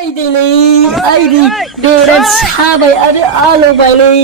आइदि बेराद साबाय आरो आलौबायलै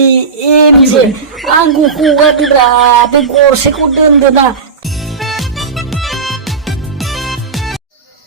एमजे आंखौ हगारदोब्रा बे गरसेखौ दोनदोना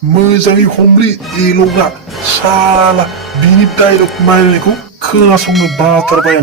मोजाङै हमलै एल'ग्रा साला बिनि डाइलग मारिनायखौ खोनासंनो बाथारबाय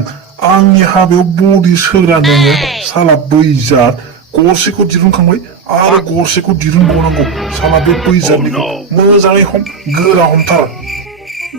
आंनि हाबायाव बडि सोग्रा नोङो साला बैजात गरसेखौ दिरुनखांबाय आरो गरसेखौ दिरुनबावनांगौ साला बे बैजातनिखौ मोजाङै हम गोरा हमथार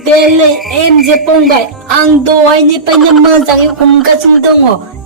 देलै एमजे फंबाय आं दहायनिफ्रायनो मोजाङै हमगासिनो दङ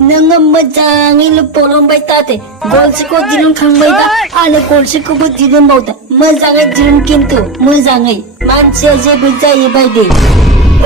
नोङो मोजाङैल' पलंबाय थादे गरसेखौ दिरुनखांबायबा आरो गरसेखौबो दिरुनबावदो मोजाङै दिरुन खिन्थु मोजाङै मानसिया जेबो जायै बायदि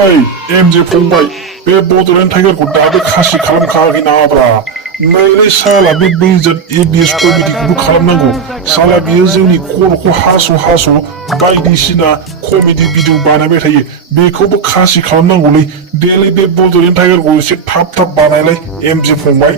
ओइ एमजे फंबाय बे बड'लेण्ड टाइगारखौ दाबो खासि खालामखायाखै नामाब्रा नैलै साला बे बैजात एबिएस कमेडिखौबो खालामनांगौ साला बियो जोंनि खर'खौ हास' बायदिसिना कमेडि भिडिअ बानायबाय थायो बेखौबो खासि खालामनांगौलै देलै बे बड'लेण्ड टाइगारखौ एसे थाब बानायलाय एमजे फंबाय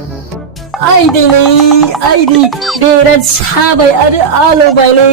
आइदि बेराद साबाय आरो आलौबायलै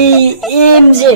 एमजे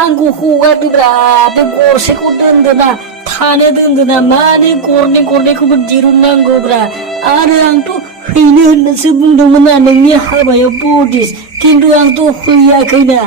आंखौ हगारदोब्रा बे गरसेखौ दोनदोना थानो दोनदोना मानो गरनैखौबो दिरुननांगौब्रा आरो आंथ' हैनो होननासो बुंदोंमोन ना नोंनि हाबायाव बडिस खिन्थु आंथ' हैयाखैना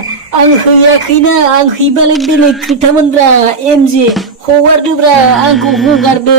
आं हैबालाय बेलेग खोथामोनब्रा एमजे हगारदोब्रा आंखौ हगारदो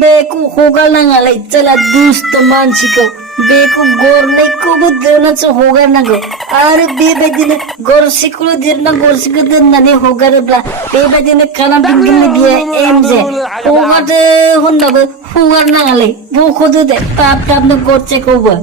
बेखौ हगारनाङालै जेला दुस्त मानसिखौ बेखौ गरनैखौबो दोननासो हगारनांगौ आरो बेबायदिनो गरसेखौल' दिरुनना गरसेखौ दोननानै हगारोब्ला बेबायदिनो खालामफिनगोन बियो एमजे हगारदो होनबाबो हगारनाङालै बख'दो दे थाबनो गरसेखौबो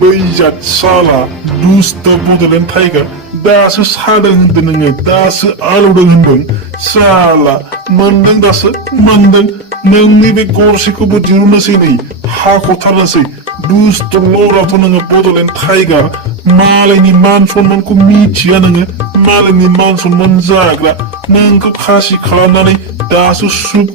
बैजात साला दुस्त बड'लेण्ड टाइगार दासो सादों होनदों नोङो दासो आलौदों होनदों साला मोनदों नोंनि बे गरसेखौबो दिरुननोसै नै हाख'थारनोसै दुस्त लराथ' नोङो बड'लेण्ड टाइगार मालायनि मान सनमानखौ मिथिया नोङो मालायनि मान सनमान जाग्रा नोंखौ खासि खालामनानै दासो सुख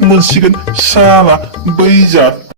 मोनसिगोन साला बैजात